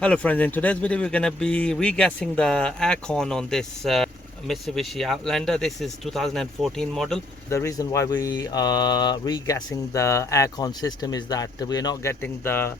Hello friends, in today's video we're going to be regassing the aircon on this Mitsubishi Outlander. This is 2014 model. The reason why we are regassing the aircon system is that we're not getting the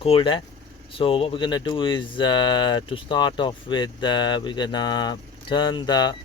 cold air. So what we're going to do is to start off with we're going to turn the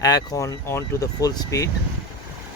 aircon on to the full speed.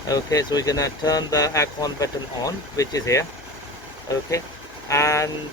Okay, so we're going to turn the aircon button on, which is here. Okay, and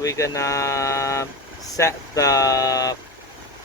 we're gonna set the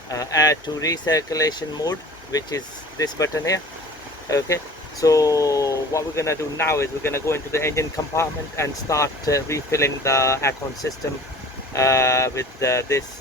air to recirculation mode, which is this button here. Okay, so what we're gonna do now is we're gonna go into the engine compartment and start refilling the aircon system with this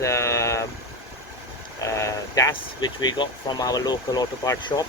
gas which we got from our local auto part shop.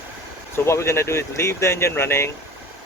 So what we're gonna do is leave the engine running,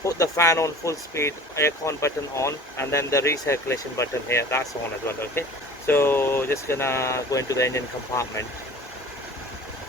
put the fan on full speed, aircon button on, and then the recirculation button here, that's on as well. Okay, so just gonna go into the engine compartment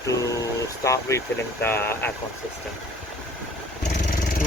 to start refilling the aircon system.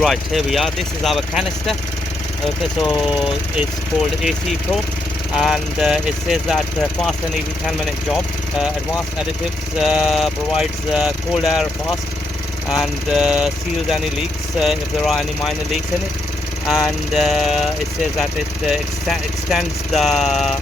Right, here we are. This is our canister. Okay, so it's called AC Pro, and it says that fast and easy 10-minute job. Advanced additives provides cold air fast and seals any leaks if there are any minor leaks in it, and it says that it extends the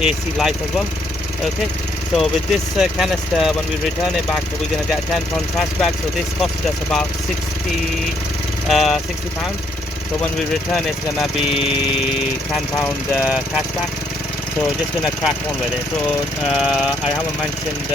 AC life as well. Okay, so with this canister, when we return it back, we're going to get 10-ton trash bag. So this costed us about 60 pounds. So when we return, it's going to be 10-pound cash back. So just going to crack on with it. So I haven't mentioned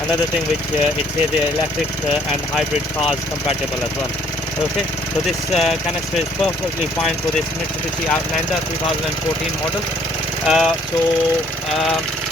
another thing, which it says the electric and hybrid cars compatible as well. Okay, so this canister is perfectly fine for this Mitsubishi Outlander 2014 model.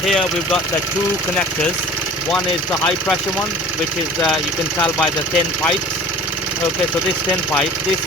Here we've got the two connectors. One is the high pressure one, which is you can tell by the thin pipes. Okay, so this thin pipe, this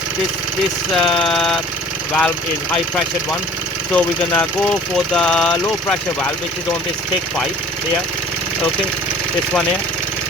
valve is high pressured one. So we're gonna go for the low pressure valve, which is on this thick pipe here. Okay, this one here.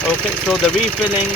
Okay, so the refilling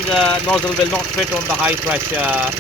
nozzle will not fit on the high pressure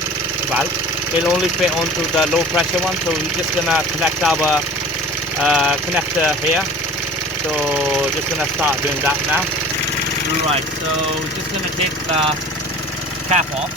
valve. It'll only fit onto the low pressure one. So we're just gonna connect our connector here. So just gonna start doing that now. Right, so we're just gonna take the cap off.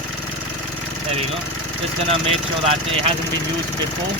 There we go. Just gonna make sure that it hasn't been used before.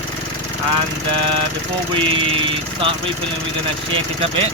And before we start refilling, we're gonna shake it a bit.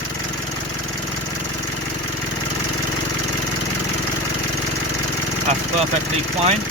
That's perfectly fine.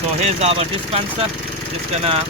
So here's our dispenser. Just gonna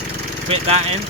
fit that in.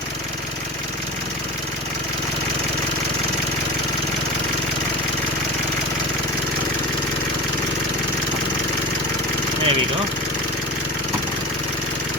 There we go.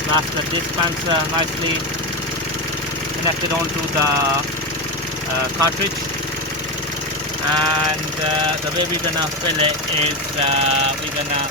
That's the dispenser nicely connected onto the cartridge. And the way we're gonna fill it is we're gonna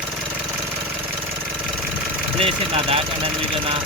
place it like that, and then we're gonna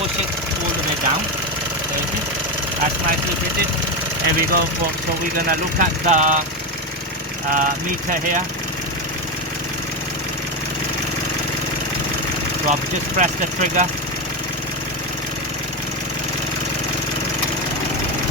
push it all the way down. Okay. That's nicely fitted. There we go. So we're gonna look at the meter here. So I've just pressed the trigger.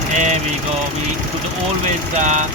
There we go. We could always,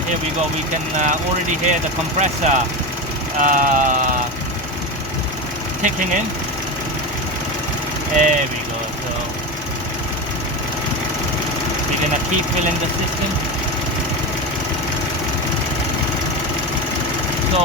here we go, we can already hear the compressor kicking in. There we go. So we're gonna keep filling the system. So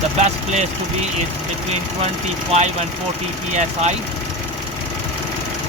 the best place to be is between 25 and 40 psi.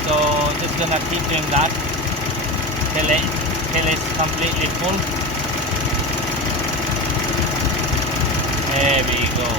So just gonna keep doing that till it's completely full. There we go.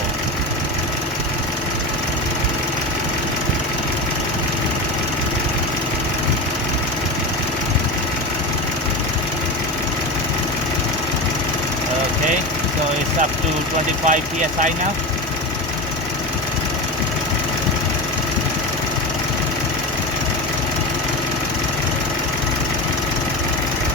Okay, so it's up to 25 psi now.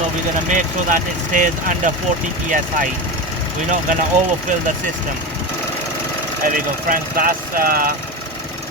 So we're gonna make sure that it stays under 40 psi. We're not gonna overfill the system. There we go, friends. That's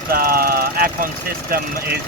the aircon system is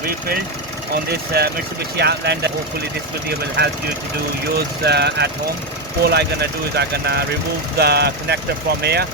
refilled on this Mitsubishi Outlander. Hopefully this video will help you to do yours at home. All I'm gonna do is I'm gonna remove the connector from here.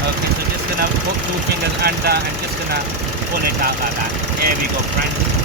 Okay, so just gonna put 2 fingers under and just gonna pull it out like that. There we go, friends.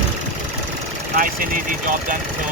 Nice and easy job done. So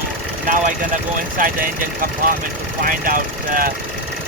now I'm gonna go inside the engine compartment to find out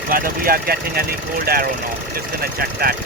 whether we are getting any cold air or not. Just gonna check that.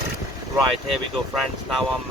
Right, here we go, friends. Now I'm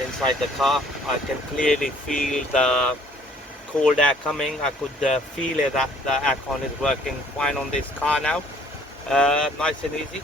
inside the car. I can clearly feel the cold air coming. I could feel it that the aircon is working fine on this car now. Nice and easy.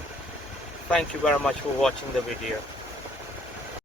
Thank you very much for watching the video.